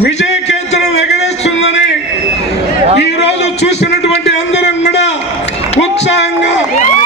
విజయకేతనం ఎగరేస్తుందని ఈరోజు చూసినటువంటి అందరం కూడా ఉత్సాహంగా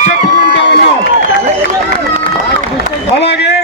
చెప్పుకుంటా ఉన్నాం. అలాగే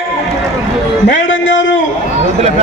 మేడం గారు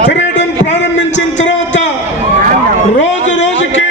తిరగడం ప్రారంభించిన తర్వాత రోజు రోజుకి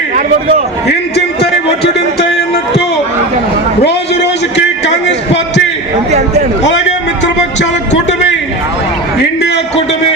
ఇంతింతై ఒట్టుడింతై అన్నట్టు రోజు రోజుకి కాంగ్రెస్ పార్టీ అలాగే మిత్రపక్షాల కూటమి ఇండియా కూటమి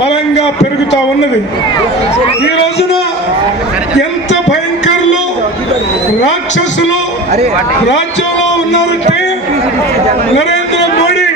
బలంగా పెరుగుతా ఉన్నది. ఈ రోజున ఎంత భయంకరులు రాక్షసులు రాజ్యంలో ఉన్నారంటే నరేంద్ర మోడీ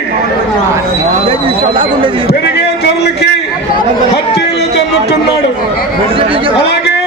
పెరిగే ధరలకి హత్యలు జరుగుతున్నాడు. అలాగే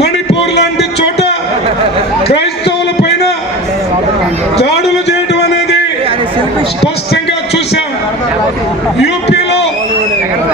మణిపూర్ లాంటి చోట క్రైస్తవుల పైన దాడులు చేయడం అనేది స్పష్టంగా చూశాం. యూపీలో,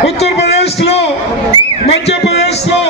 ఉత్తరప్రదేశ్ లో, మధ్యప్రదేశ్ లో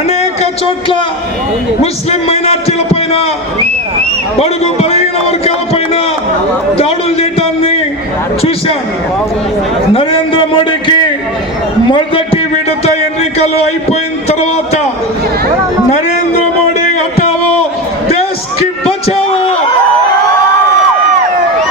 అనేక చోట్ల ముస్లిం మైనార్టీల పైన, బడుగు బలహీన వర్గాల పైన దాడులు చేయడాన్ని చూశాం. నరేంద్ర మోడీకి మొదటి విడత ఎన్నికలు అయిపోయిన తర్వాత నరేంద్ర మోడీ హటావో దేశ్ కి బచావో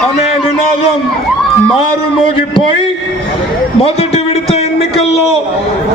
అనే నినాదం మారుమోగిపోయి మొదటి విడత ఎన్నికల్లో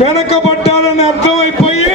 వెనకబడ్డారని అర్థమైపోయి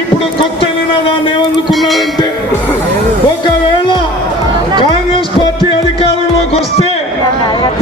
ఇప్పుడు కొత్త నినాదాన్ని ఏమనుకున్నారంటే, ఒకవేళ కాంగ్రెస్ పార్టీ అధికారంలోకి వస్తే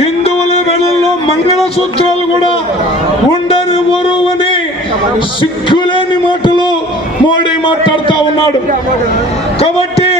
హిందువుల మెడల్లో మంగళసూత్రాలు కూడా ఉండనివ్వరు అని సిగ్గులేని మాటలు మోడీ మాట్లాడుతూ ఉన్నాడు. కాబట్టి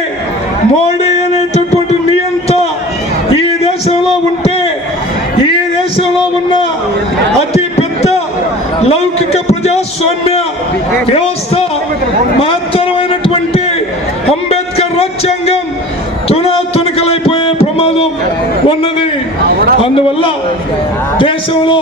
మోడీ అనేటటువంటి నియంత ఈ దేశంలో ఉంటే, ఈ దేశంలో ఉన్న అతి పెద్ద లౌకిక ప్రజాస్వామ్య వ్యవస్థ మహత్తరమైనటువంటి అంబేద్కర్ రాజ్యాంగం తునాతునకలైపోయే ప్రమాదం ఉన్నది. అందువల్ల దేశంలో,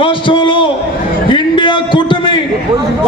రాష్ట్రంలో ఇండియా కూటమి,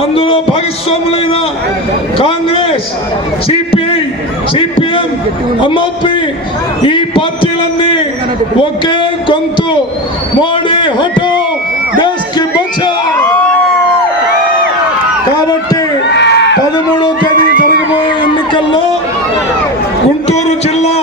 అందులో భాగస్వాములైన కాంగ్రెస్, సిపిఐ, సిపిఎం, ఆమ్ ఆద్మీ ఈ పార్టీలన్నీ ఒకే గొంతు మోడీ హటో దేశ్ కి బచావో. కాబట్టి 13వ తేదీ జరగబోయే ఎన్నికల్లో గుంటూరు జిల్లా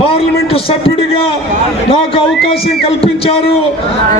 పార్లమెంటు సభ్యుడిగా నాకు అవకాశం కల్పించారు.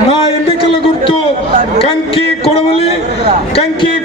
నా ఎన్నికల గుర్తు కంకి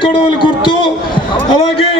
కొడవలి గుర్తు. అలాగే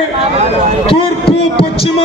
తూర్పు పశ్చిమ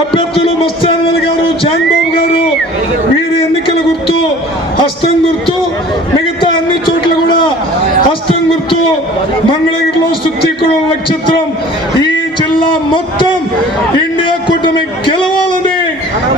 అభ్యర్థులు మస్తాన్ వలి గారు, జాన్బాబు గారు, వీరి ఎన్నికల గుర్తు హస్తం గుర్తు. మిగతా అన్ని చోట్ల కూడా హస్తం గుర్తు. మంగళగిరిలో సుత్తికుడం నక్షత్రం. ఈ జిల్లా మొత్తం ఇండియా కూటమి గెలవాలని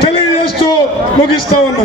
తెలియజేస్తూ ముగిస్తా ఉన్నా.